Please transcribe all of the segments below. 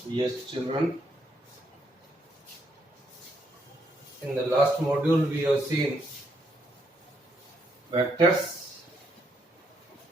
Yes, children. In the last module, we have seen vectors.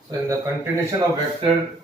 So, in the continuation of vector,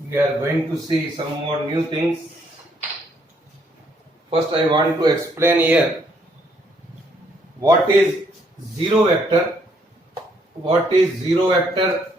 we are going to see some more new things. First, I want to explain here what is zero vector, what is zero vector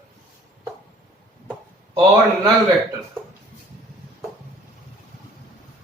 or null vector.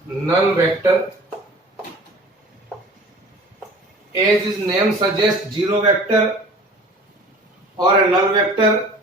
Null vector, as its name suggests, zero vector or a null vector,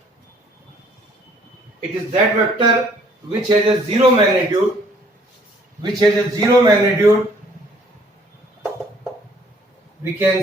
it is that vector which has a zero magnitude, we can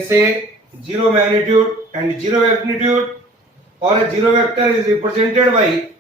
say zero magnitude, and zero magnitude or a zero vector is represented by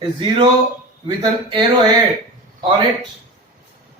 a zero with an arrowhead on it,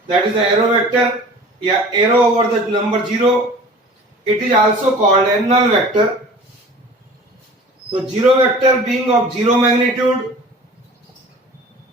that is the arrow vector, arrow over the number 0. It is also called a null vector. So zero vector being of zero magnitude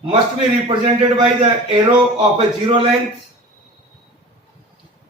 must be represented by the arrow of a zero length.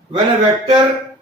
When a vector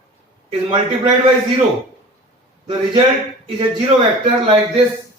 is multiplied by 0, the result is a zero vector like this.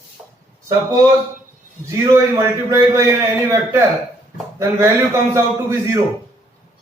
Suppose 0 is multiplied by any vector, then value comes out to be 0.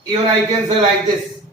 Even I can say like this.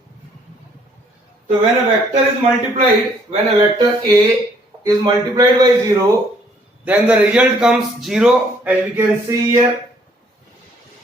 So when a vector is multiplied, when a vector A is multiplied by 0, then the result comes 0, as we can see here.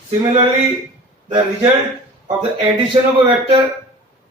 Similarly, the result of the addition of a vector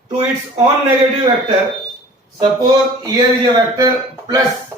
to its own negative vector, suppose here is a vector plus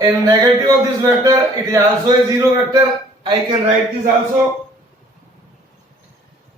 a negative of this vector, it is also a zero vector. I can write this also.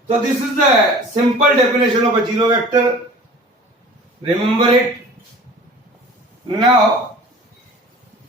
So this is the simple definition of a zero vector. Remember it. Now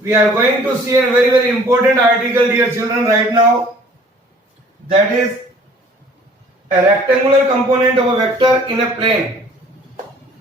we are going to see a very, very important article, dear children, right now. That is a rectangular component of a vector in a plane.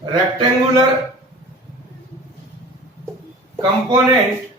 Rectangular component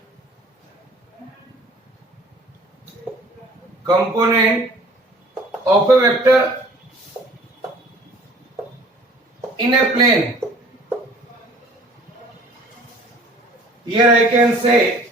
of a vector in a plane. Here I can say,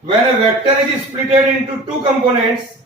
when a vector is split into two components,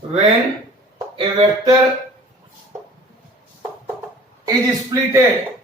when a vector is split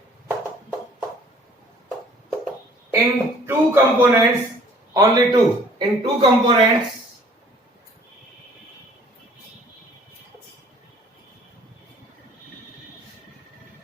in two components, only two, in two components,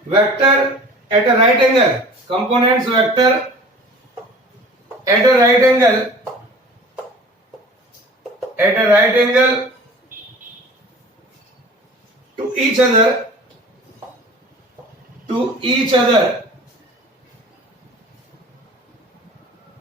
vector at a right angle, components vector at a right angle to each other,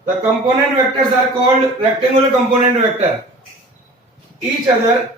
the component vectors are called rectangular component vector. Each other,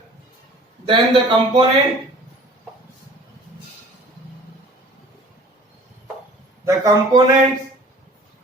then the component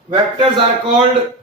vectors are called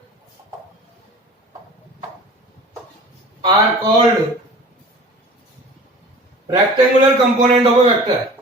rectangular component of a vector.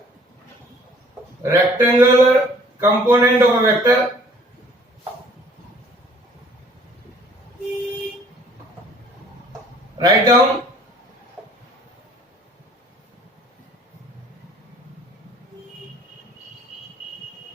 Rectangular component of a vector. Write down.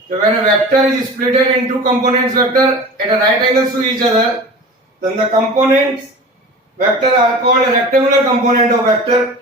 So when a vector is split into components vector at a right angles to each other, then the components vector are called a rectangular component of vector.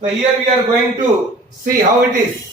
So here we are going to see how it is.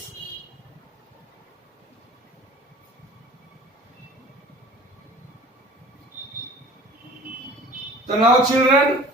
So now children,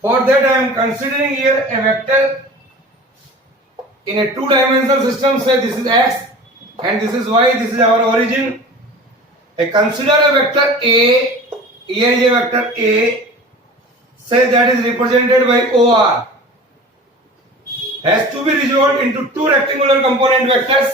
for that I am considering here a vector in a two-dimensional system. Say this is x and this is y, this is our origin. I consider a vector A, here is a vector A, say that is represented by OR, has to be resolved into two rectangular component vectors.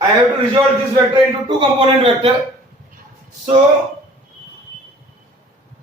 I have to resolve this vector into two component vector. So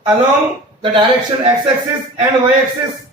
along the direction x-axis and y-axis.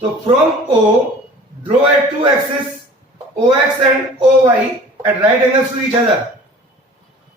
So from O, draw at two axes, OX and OY at right angles to each other.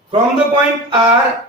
From the point R,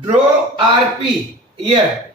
draw RP here.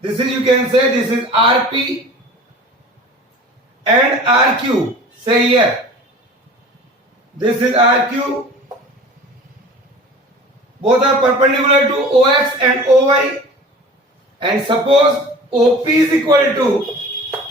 This is, you can say, this is RP and RQ. Say here. This is RQ. Both are perpendicular to OX and OY. And suppose OP is equal to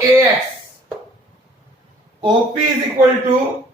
AX. OP is equal to,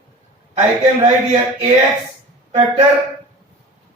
I can write here AX vector,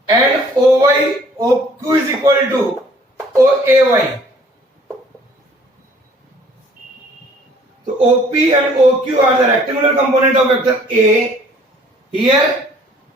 and OY, OQ is equal to OAY. So OP and OQ are the rectangular component of vector A. Here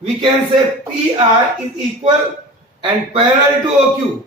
we can say PR is equal and parallel to OQ.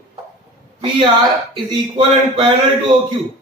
PR is equal and parallel to OQ.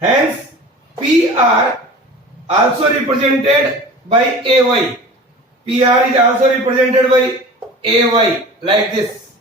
Hence, PR also represented by AY. PR is also represented by AY like this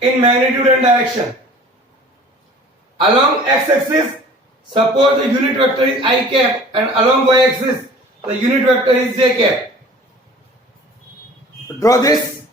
in magnitude and direction. Along x-axis, suppose the unit vector is I cap, and along y-axis the unit vector is j cap. Draw this.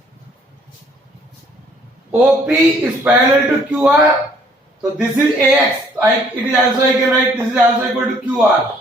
OP is parallel to QR. So this is AX. It is also, I can write, this is also equal to QR.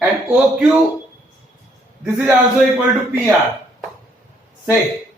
And OQ, this is also equal to PR. Say,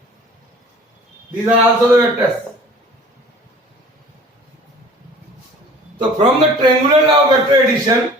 these are also the vectors. So from the triangular law of vector addition,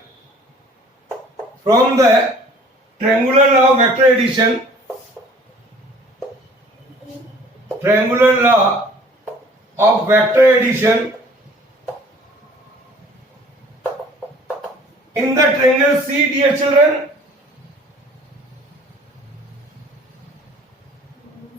triangular law of vector addition, in the triangle C, dear children,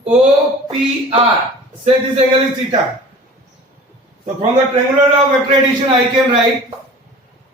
OPR, say this angle is theta. So from the triangular law of vector addition, I can write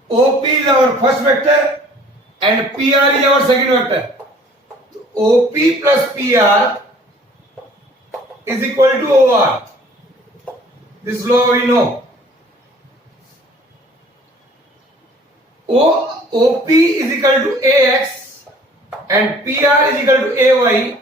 OP is our first vector and PR is our second vector. So OP plus PR is equal to OR. This law we know. OP is equal to AX and PR is equal to AY.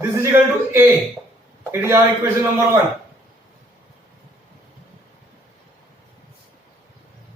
This is equal to A. It is our equation number 1.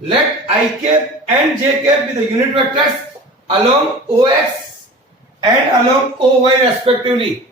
Let I cap and j cap be the unit vectors along OX and along OY respectively.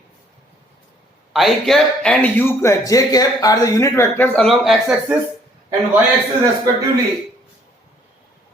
I cap and j cap are the unit vectors along x-axis and y-axis respectively.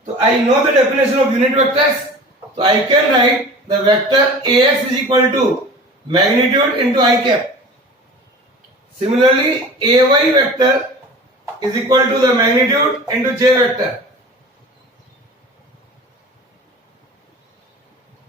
So I know the definition of unit vectors. So I can write the vector AX is equal to magnitude into I cap. Similarly, AY vector is equal to the magnitude into j vector.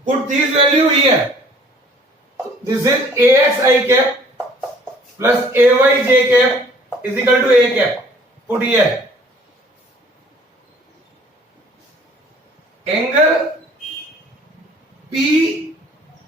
Put these value here. This is AX I cap plus AY j cap is equal to A cap. Put here. Angle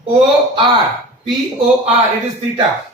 POR, it is theta.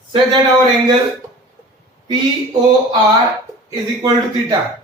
Say that our angle POR is equal to theta.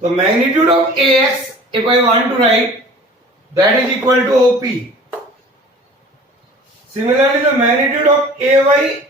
The magnitude of AX, if I want to write, that is equal to OP. Similarly, the magnitude of AY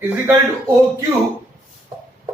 is equal to OQ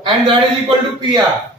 and that is equal to PR.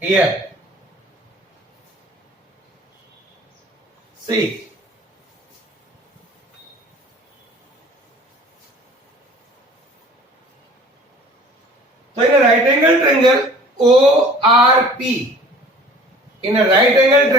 Here. See. So in a right angle triangle ORP, in a right angle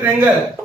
triangle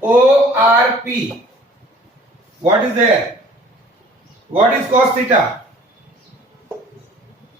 ORP, what is there? What is cos theta?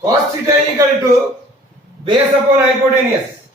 Cos theta is equal to base upon hypotenuse.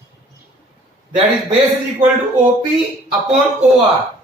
That is, base is equal to OP upon OR.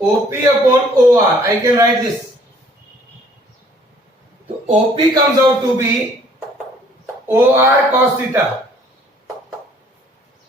OP upon OR. I can write this. So OP comes out to be OR cos theta.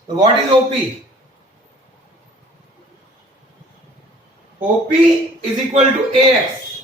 So what is OP? OP is equal to AX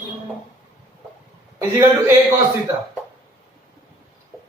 is equal to A cos theta.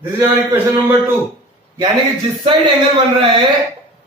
This is our equation number 2. यानी कि जिस side angle बन रहा है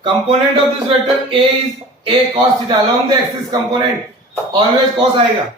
component of this vector A is A cos theta along the axis component always cos आएगा.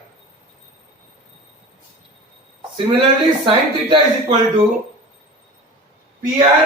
Similarly sin theta is equal to PR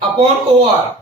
upon OR,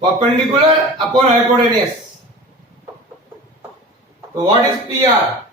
perpendicular upon hypotenuse. So what is PR?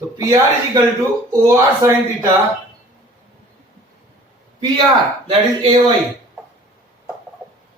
So PR is equal to OR sin theta. PR, that is AY,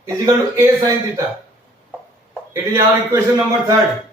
is equal to A sin theta. It is our equation number 3rd.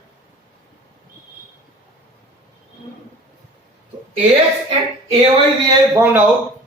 So AX and AY we have found out.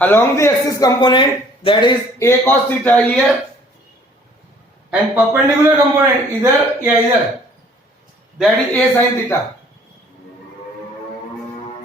Along the axis component, that is A cos theta here, and perpendicular component either that is A sin theta.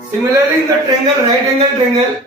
Similarly, in the triangle, right angle triangle,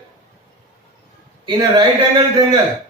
in a right angle triangle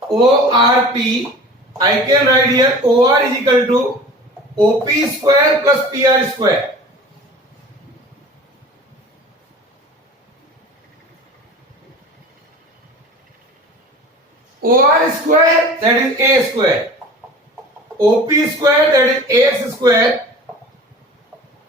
ORP, I can write here OR is equal to OP square plus PR square. OR square, that is A square. OP square, that is AX square,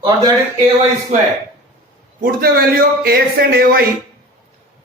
or that is AY square. Put the value of AX and AY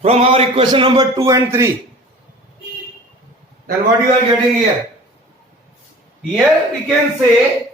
from our equation number 2 and 3. Then what you are getting here? Here we can say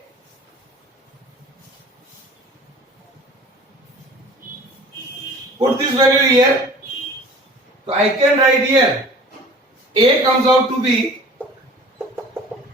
put this value here. So I can write here A comes out to be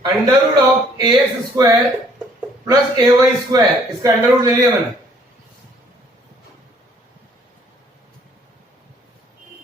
under root of AX square plus AY square. इसका under root ले लिया मैंने.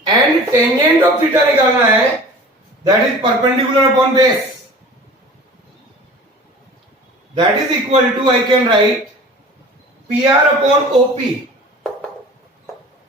And tangent of theta निकालना है, that is perpendicular upon base. That is equal to, I can write PR upon OP.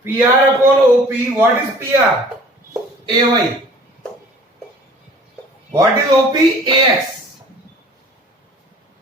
PR upon OP, what is PR? AY. What is OP? AX.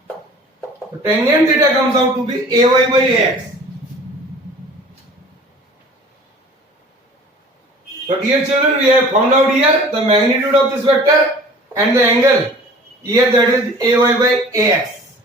So tangent theta comes out to be AY by AX. So dear children, we have found out here the magnitude of this vector and the angle. Here that is AY by AX.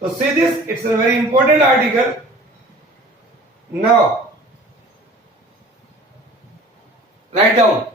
So see this, it's a very important article. Now, write down.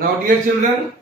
Now dear children,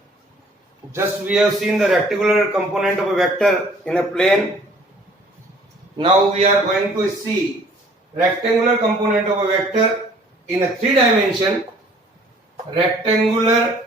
just we have seen the rectangular component of a vector in a plane. Now we are going to see rectangular component of a vector in a 3 dimension. Rectangular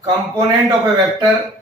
component of a vector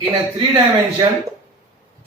in a 3 dimension,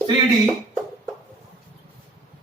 3D.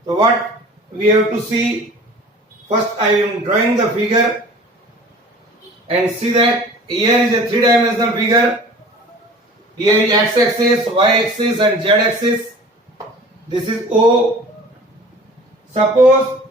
So what we have to see? First, I am drawing the figure and see that here is a 3-dimensional figure. Here is x-axis, y-axis and z-axis. This is O. Suppose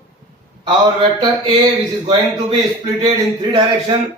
our vector A, which is going to be splitted in 3 directions.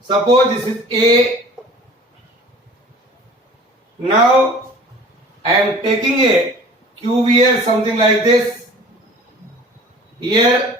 Suppose this is A. Now, I am taking a cube here, something like this. Here.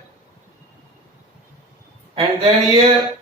And then here,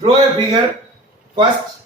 draw a figure. First,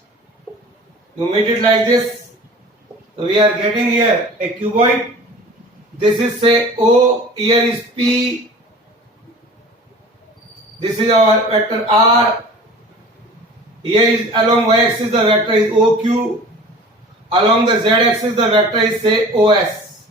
you make it like this. So we are getting here a cuboid. This is say O, here is P. This is our vector R. Here is along y-axis the vector is OQ. Along the z-axis the vector is say OS.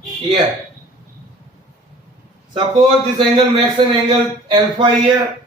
Here. Suppose this angle makes an angle alpha here,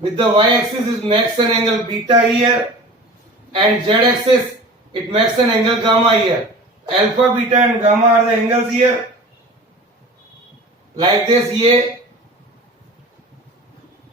with the y-axis it makes an angle beta here, and z-axis it makes an angle gamma here. alpha, beta and gamma are the angles here. Like this, here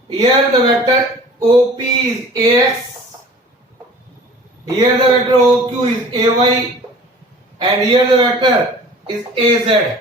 the vector OP is AX, here the vector OQ is AY, and here the vector is AZ.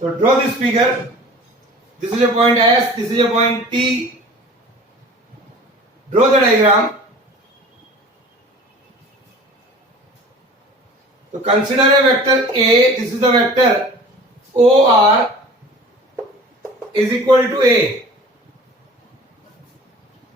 So draw this figure. This is a point S, this is a point T. Draw the diagram. So consider a vector A, this is the vector OR is equal to A,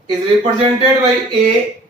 is represented by A,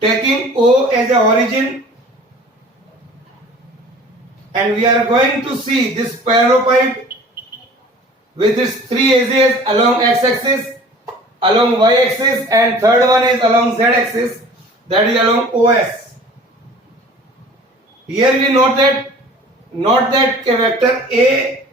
taking O as a origin, and we are going to see this parallelepiped with its three edges along x-axis, along y-axis, and third one is along z-axis, that is along OS. Here we note that a vector A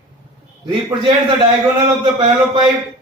represents the diagonal of the parallelepiped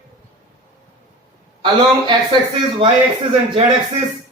along x-axis, y-axis and z-axis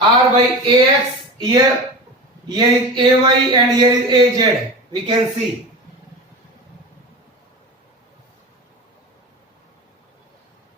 are by AX. Here is AY and here is AZ. We can see.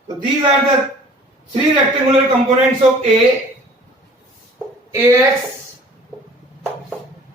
So these are the three rectangular components of A: AX,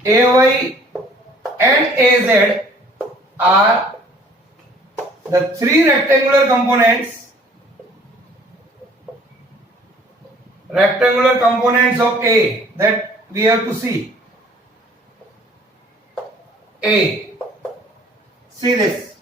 AY and AZ are the three rectangular components of A that we have to see. A. See this.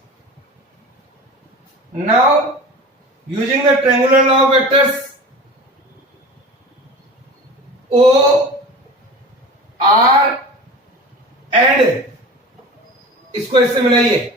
Now, using the triangular law of vectors, O, R and इसको इससे मिलाइए.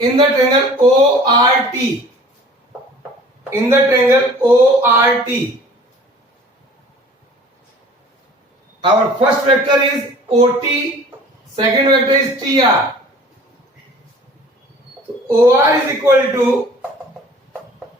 In the triangle ORT, our first vector is OT, second vector is TR. So OR is equal to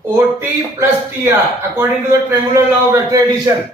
OT plus TR according to the triangular law of vector addition.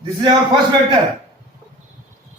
This is our first vector.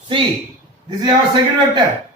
See, this is our second vector.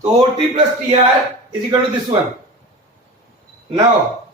So OT plus TR is equal to this one. Now,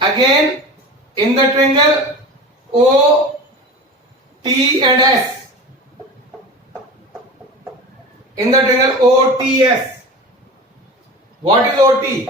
again in the triangle O, T and S, in the triangle OTS, what is OT?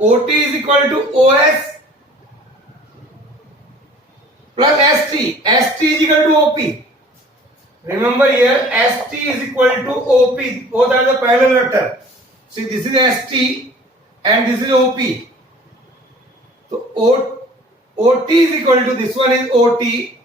OT is equal to OS plus ST. ST is equal to OP. Remember here, ST is equal to OP. Both are the parallel vector. See, this is ST and this is OP. So OT is equal to, this one is OT.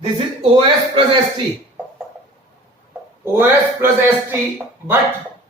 This is OS plus ST. OS plus ST, but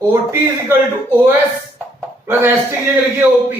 OT is equal to OS plus ST की जगह लिखिए OP.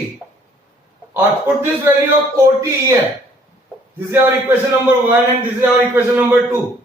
Or put this value of OT here. This is our equation number 1 and this is our equation number 2.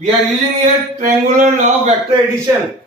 We are using here triangular law of vector addition.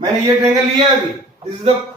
मैंने ये triangle लिया अभी. This is the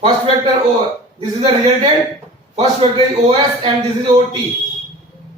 first vector O. This is the resultant. First vector is OS and this is OT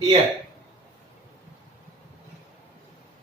here.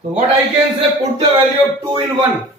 So what I can say, put the value of 2 in 1.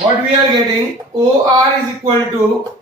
What we are getting, OR is equal to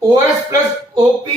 OS plus OP,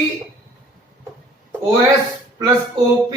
OS plus OP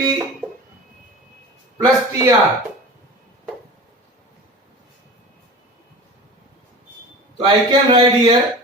plus TR. So I can write here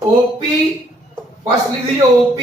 OP, first लिख दीजिए OP,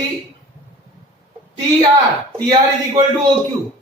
TR is equal to OQ.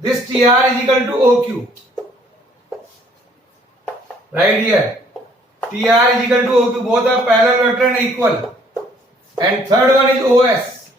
This TR is equal to OQ. Right here. TR is equal to OQ. Both are parallel vector and equal. And third one is OS.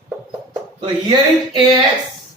So here is AX,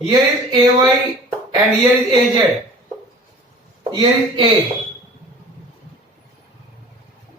here is AY, and here is AZ. Here is A.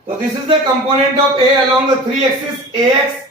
So this is the component of A along the three axes AX,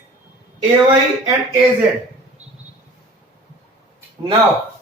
AY, and AZ. Now,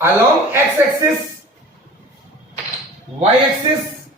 along x-axis, y-axis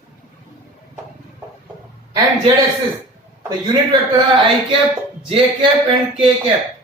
and z-axis. The unit vector are I cap, j cap and k cap.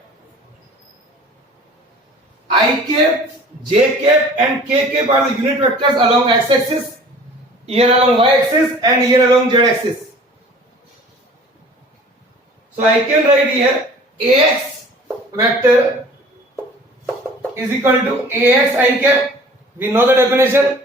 I cap, j cap and k cap are the unit vectors along x-axis, here along y-axis and here along z-axis. So I can write here ax vector is equal to ax I cap. We know the definition.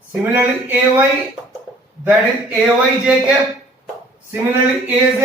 Similarly, ay, that is ay j cap. Similarly, az,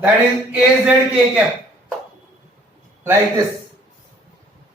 that is az k cap. Like this.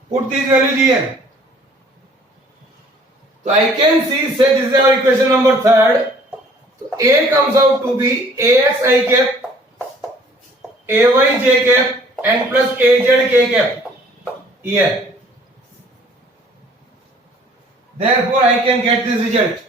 Put these values here. So I can see, say this is our equation number 3rd. So A comes out to be ax I cap, ay j cap and plus az k cap here. Therefore, I can get this result.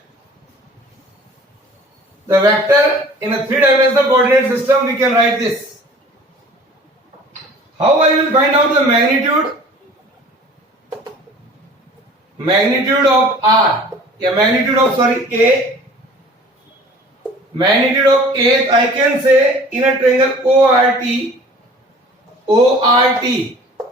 The vector in a 3-dimensional coordinate system, we can write this. How I will find out the magnitude? Magnitude of R. Yeah, magnitude of A. Magnitude of A, I can say in a triangle ORT.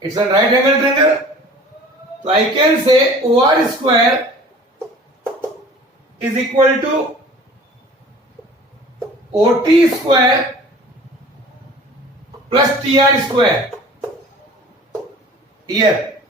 It's a right angle triangle. So I can say OR square is equal to OT square plus TR square here,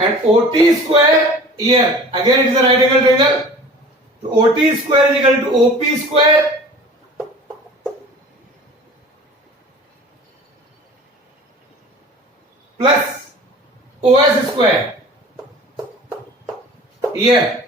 and OT square here, again it is a right angle triangle. So OT square is equal to OP square plus OS square here.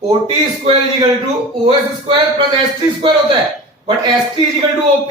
OT square is equal to OS square plus ST square होता है, but ST is equal to OP.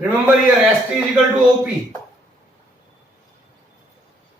Remember here, ST is equal to OP.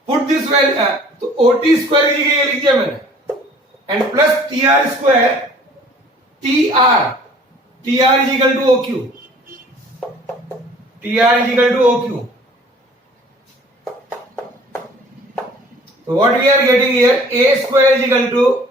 Put this value, तो OT square की जगह लिख दिया मैंने, and plus TR square, TR is equal to OQ. TR is equal to OQ. So what we are getting here, A square is equal to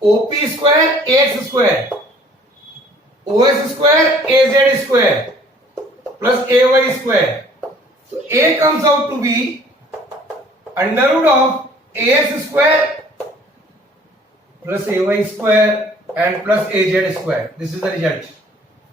OP square AX square, OS square AZ square plus AY square. So A comes out to be under root of AX square plus AY square and plus AZ square. This is the result.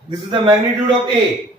This is the magnitude of A.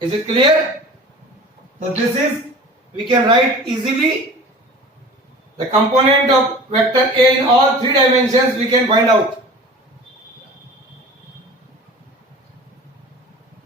Is it clear? So this is, we can write easily the component of vector A in all 3 dimensions. We can find out.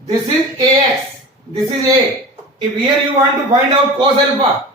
This is AX, this is A. If here you want to find out cos alpha,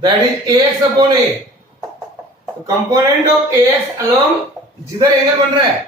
that is AX upon A. The component of AX along जिधर angle बन रहा है,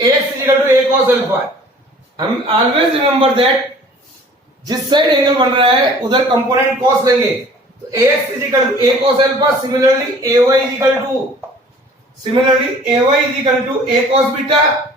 AX is equal to A cos alpha. हम always remember that जिस side angle बन रहा है उधर कंपोनेंट cos लेंगे. तो AX is equal to A cos alpha. Similarly, AY is equal to A cos beta,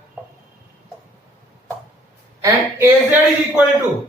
and AZ is equal to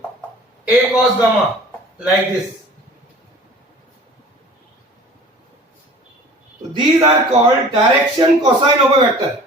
A cos gamma, like this. So these are called direction cosine of a vector.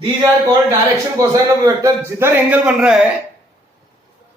These are called direction cosine of a vector. जिधर angle बन रहा है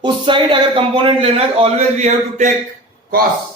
उस side अगर component लेना है, always we have to take cos.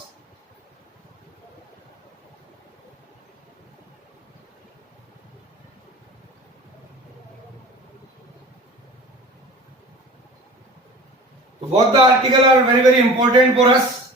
So both the articles are very, very important for us.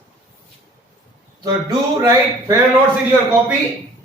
So do write fair notes in your copy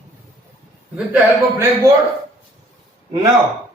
with the help of blackboard. Now,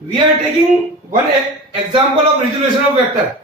we are taking one example of resolution of vector.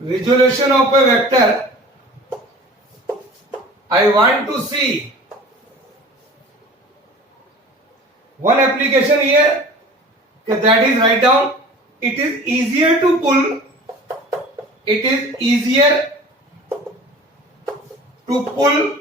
Resolution of a vector. I want to see one application here, that is, write down. It is easier to pull. It is easier to pull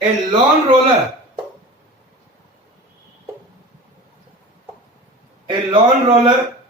a lawn roller,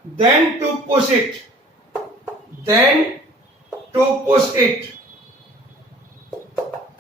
then to push it,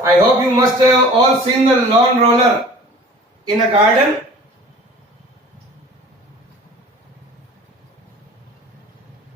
I hope you must have all seen the lawn roller in a garden.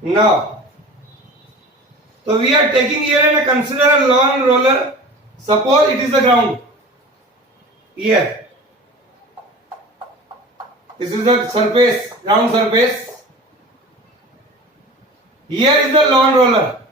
Now, so we are taking here and consider a lawn roller. Suppose it is the ground. Here, this is the surface, ground surface. Here is the lawn roller.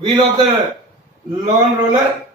Wheel of the lawn roller.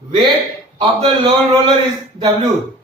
Weight of the lawn roller is W.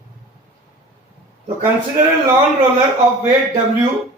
So consider a lawn roller of weight W.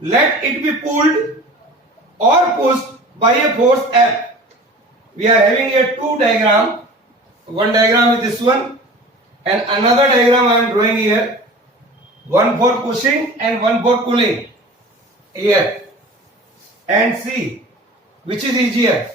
Let it be pulled or pushed by a force F. We are having here two diagrams. One diagram is this one and another diagram I am drawing here. One for pushing and one for pulling. Here. And see which is easier.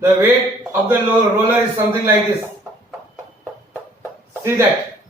The weight of the roller is something like this. See that.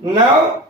Now,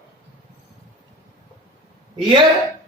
here,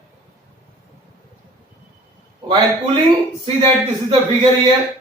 while pulling, see that this is the figure here.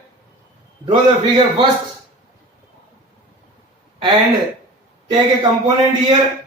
Draw the figure first and take a component here.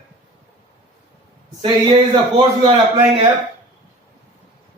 Say here is the force you are applying F.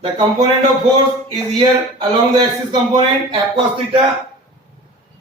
The component of force is here along the axis component F cos theta.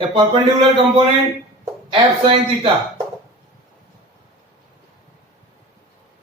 A perpendicular component F sin theta.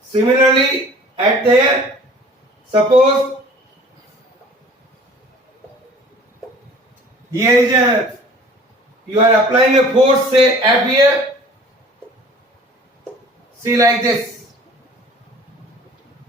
Similarly, at there, suppose here is you are applying a force, say F here. See like this.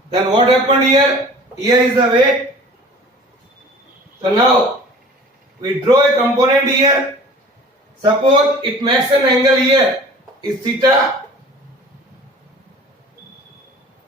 Then what happened here? Here is the weight. So now we draw a component here. Suppose it makes an angle here is theta.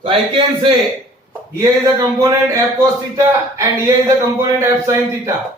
So I can say here is the component F cos theta and here is the component F sin theta.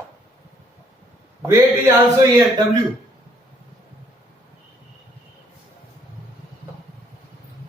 Weight is also here W.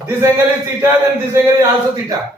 This angle is theta, then this angle is also theta.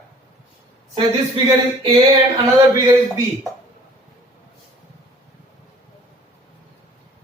Say this figure is A and another figure is B.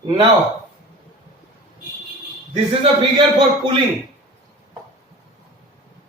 Now, this is a figure for pulling.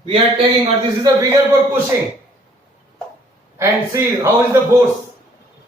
We are taking, or this is a figure for pushing. And see how is the force.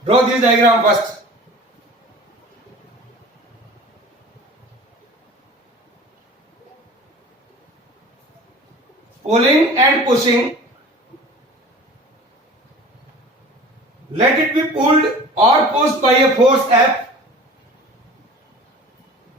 Draw this diagram first. Pulling and pushing. Let it be pulled or pushed by a force F,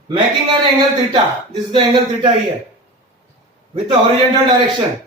making an angle theta. This is the angle theta here with the horizontal direction.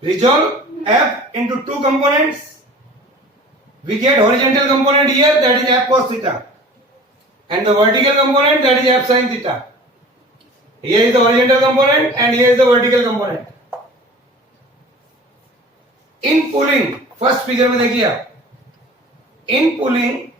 Resolve F into two components. We get horizontal component here, that is F cos theta, and the vertical component, that is F sin theta. Here is the horizontal component and here is the vertical component. In pulling, first figure में देखिए आप. In pulling,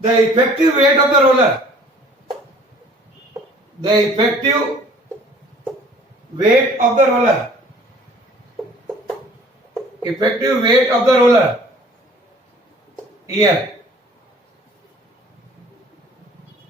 the effective weight of the roller, the effective weight of the roller, effective weight of the roller here,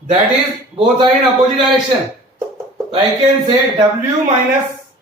that is both are in opposite direction. So I can say W minus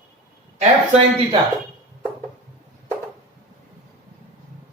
F sin theta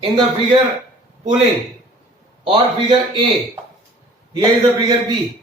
in the figure pulling or figure A. Here is the figure B.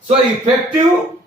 So effective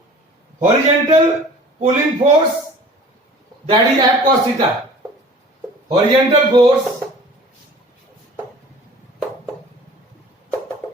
horizontal pulling force, that is F cos theta. Horizontal force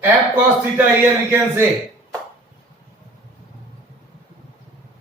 F cos theta, here we can say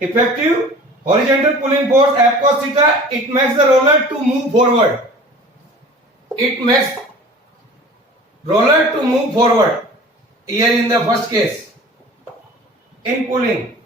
effective horizontal pulling force F cos theta. It makes the roller to move forward. It makes roller to move forward here in the first case. In pulling,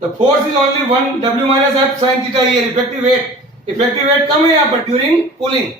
the force is only 1 W minus F sin theta here, effective weight. Effective weight कम है यहाँ पर during pulling,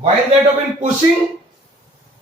while that of in pushing,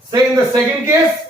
say in the second case,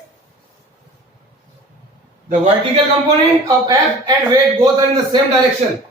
the vertical component of F and weight both are in the same direction.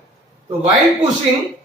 So while pushing,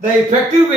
the effective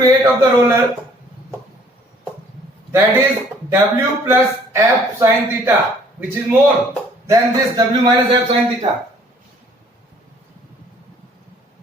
weight of the roller, that is W plus F sin theta, which is more than this W minus F sin theta.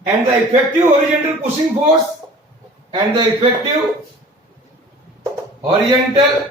And the effective horizontal pushing force and the effective horizontal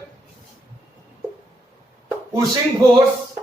pushing force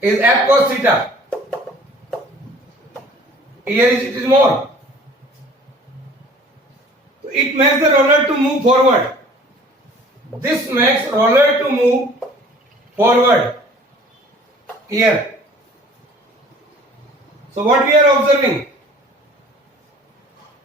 is F cos theta. Here it is more. It makes the roller to move forward. This makes roller to move forward here. So what we are observing?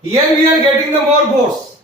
Here we are getting the more force.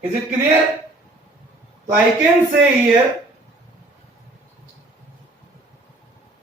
Is it clear? So I can say here,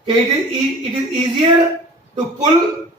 it is easier to pull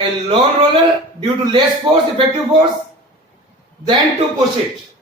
a long roller due to less force, effective force, than to push it.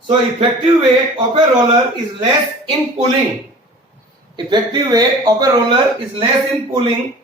So effective weight of a roller is less in pulling. Effective weight of a roller is less in pulling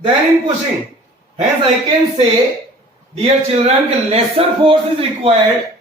than in pushing. Hence I can say, dear children, that lesser force is required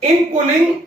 in pulling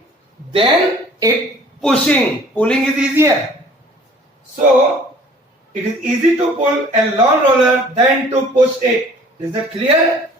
than in pushing. Pulling is easier. So it is easy to pull a long roller than to push it. Is that clear?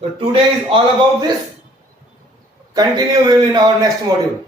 So today is all about this. Continue in our next module.